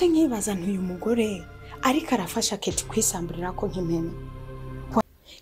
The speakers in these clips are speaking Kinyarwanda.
naje nkibaza ntuyu mugore ariko arafasha Keti kwisamburira ko nk'impene.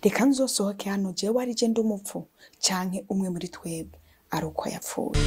Reka nzosohoke hano jewe ari je ndumupfu canke umwe muri twebwe ari uko yapfuye.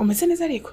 Umeze neza ariko?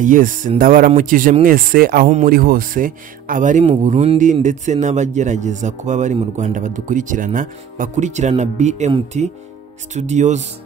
Yes, ndabaramukije mwese aho muri hose, abari mu Burundi ndetse n'abagerageza kuba bari mu Rwanda bakurikirana BMT Studios,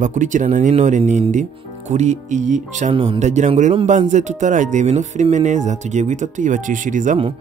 bakurikirana n'Intore Nindi kuri iyi channel. Ndagira ngo rero mbanze tutarareba ino filime neza, tugiye guhita tuyibacishirizamo.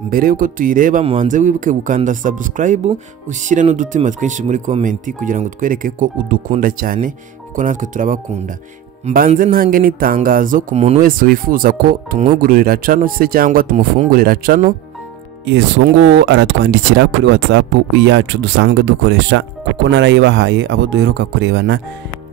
Mbere yuko tuyireba mubanze wibuke gukanda subscribe, ushyire n'udutima twinshi muri comment kugira ngo twereke ko udukunda cyane kuko natwe turabakunda. Mbanze ntange n'itangazo ku muntu wese wifuza ko tumwugururira channel se cyangwa tumufungurira channel. Yesu ngo aratwandikira kuri WhatsApp yacu dusanzwe dukoresha kuko narayibahaye abo duheruka kurebana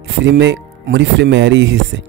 filime muri filime yari ihise.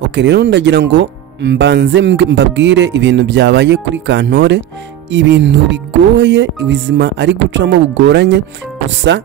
Okay, rero ndagira ngo mbanze mbabwire ibintu byabaye kuri Kantore, ibintu bigoye, ubuzima ari gucamo bugoranye, gusa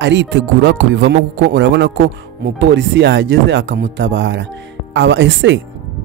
aritegura kubivamo kuko urabona ko umupolisi yahageze akamutabara. Ese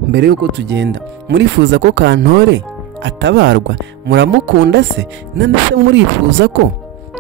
mbere yuko tugenda, murifuza ko Kantore atabarwa? Muramukunda se? None se murifuza ko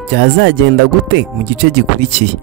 byazagenda gute mu gice gikurikiye?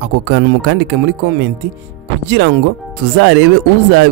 Ako kantu mukandike muri comment kugira ngo tuzarebe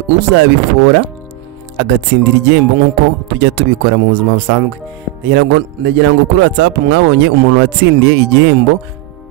uzabifora agatsindira igihembo nkuko tujya tubikora mu buzima busanzwe. Ndagira ngo kuri WhatsApp mwabonye umuntu watsindiye igihembo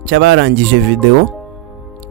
cy'abarangije video.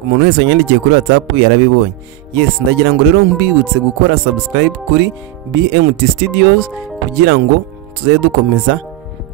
Umuntu wese yandikiye kuri WhatsApp yarabibonye. Yes, ndagira ngo rero mbibutse gukora subscribe kuri BMT Studios kugira ngo tuze dukomeza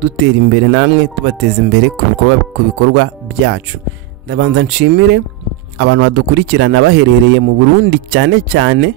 dutera imbere namwe tubateza imbere ku bikorwa byacu. Ndabanza nshimire abantu badukurikirana baherereye mu Burundi, cyane cyane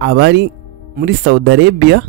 abari muri Saudi Arabia,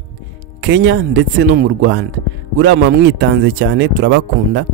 Kenya ndetse no mu Rwanda. Urama mwitanze cyane, turabakunda.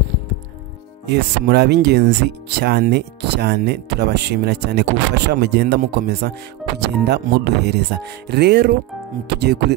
Yes, muri ingenzi cyane cyane, turabashimira cyane kubufasha mugenda mukomeza kugenda muduhereza. Rero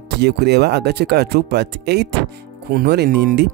tugiye kureba agace kacu part 8 ku Ntore Nindi.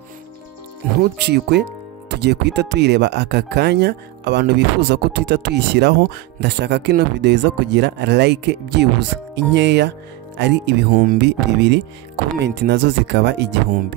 Ntucikwe, tugiye kwita tuyireba aka kanya. Abantu bifuza ko twita tuyishyiraho, ndashaka ko ino video iza kugira like byibuze inkeya ari 2,000, comment nazo zikaba 1,000.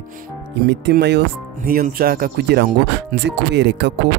Imitima yose ntiyo nshaka kugira ngo nzi kubereka ko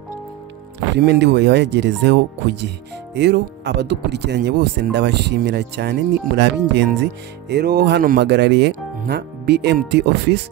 filime ndi buyagerezeho ku gihe. Rero abadukurikiranye bose ndabashimira cyane, ni muri ingenzi. Rero hano magarariye nka BMT office,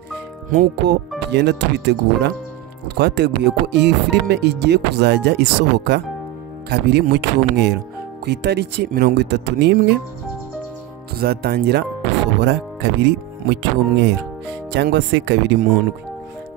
nkuko tugenda tubitegura. Twateguye ko iyi filime igiye kuzajya isohoka kabiri mu cyumweru. Ku itariki 31 tuzatangira gusohora kabiri mu cyumweru cyangwa se kabiri mu ndwi.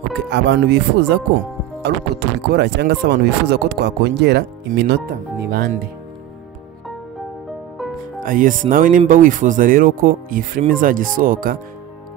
Okay, abantu bifuza ko ari uko tubikora cyangwa se abantu bifuza ko twakongera iminota ni bande? Yes, nawe nimba wifuza rero ko iyi filime izajya isohoka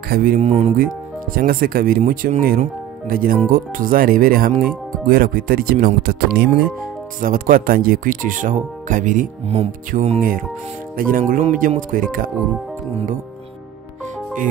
kabiri mu ndwi cyangwa se kabiri mu cyumweru, ndagira ngo tuzarebere hamwe guhera ku itariki 31 tuzaba twatangiye kwicishaho kabiri mu cyumweru. Ndagira ngo rero mujye mutwereka urukundo.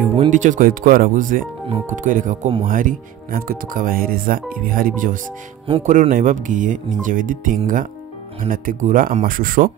Ubundi icyo twari twarabuze ni ukutwereka ko muhari, natwe tukabahereza ibihari byose. Nkuko rero nabibabwiye, ni njyewe editinga nkanategura amashusho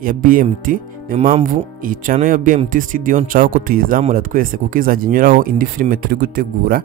ya BMT. Niyo mpamvu iyi channel ya BMT Studio nshaka ko tuyizamura twese kuko izajya inyuraho indi filime turi gutegura,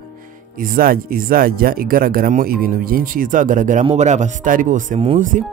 izajya igaragaramo ibintu byinshi, izagaragaramo bari abasitari bose muzi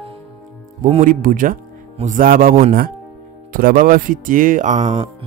bo muri Buja muzababona. Turababafitiye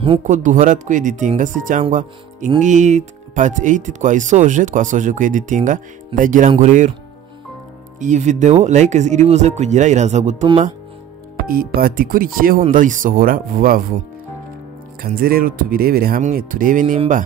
nkuko duhora tweditinga se, cyangwa ingi part 8 twasoje kweditinga. Ndagira ngo rero iyi video like iri buze kugira iraza gutuma part ikurikiyeho ndayisohora vuba vuba. Kanze rero tubirebere hamwe, turebe nimba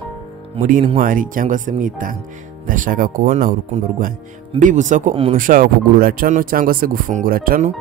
muri intwari cyangwa se mwitanga. Ndashaka kubona urukundo rwanyu. Mbibutsa ko umuntu ushaka kugurura channel cyangwa se gufungura channel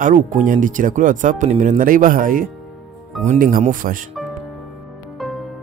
ari ukunyandikira kuri WhatsApp, nimero narayibahaye ubundi nkamufasha.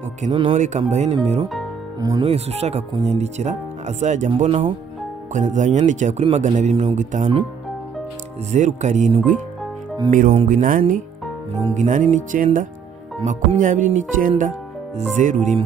Okay, noneho reka mbahe nimero. Umuntu wese ushaka kunyandikira azajya mbonaho, kuzanyandikira kuri 250 07 80 89 29 01.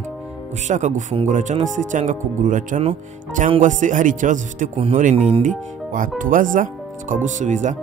ushaka gufungura channel se cyangwa kugurura channel, cyangwa se hari ikibazo ufite ku Ntore Nindi watubaza tukagusubiza.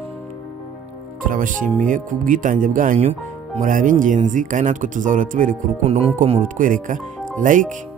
Turabashimiye ku bwitange bwanyu, muri ab'ingenzi kandi natwe tuzahora tubereka urukundo nk'uko murutwereka. Like,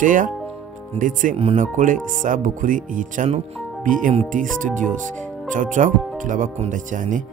share ndetse munakore sub kuri iyi channel BMT Studios. Ciao ciao, turabakunda cyane.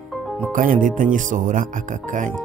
Mukanya ndahita nyisohora aka kanya.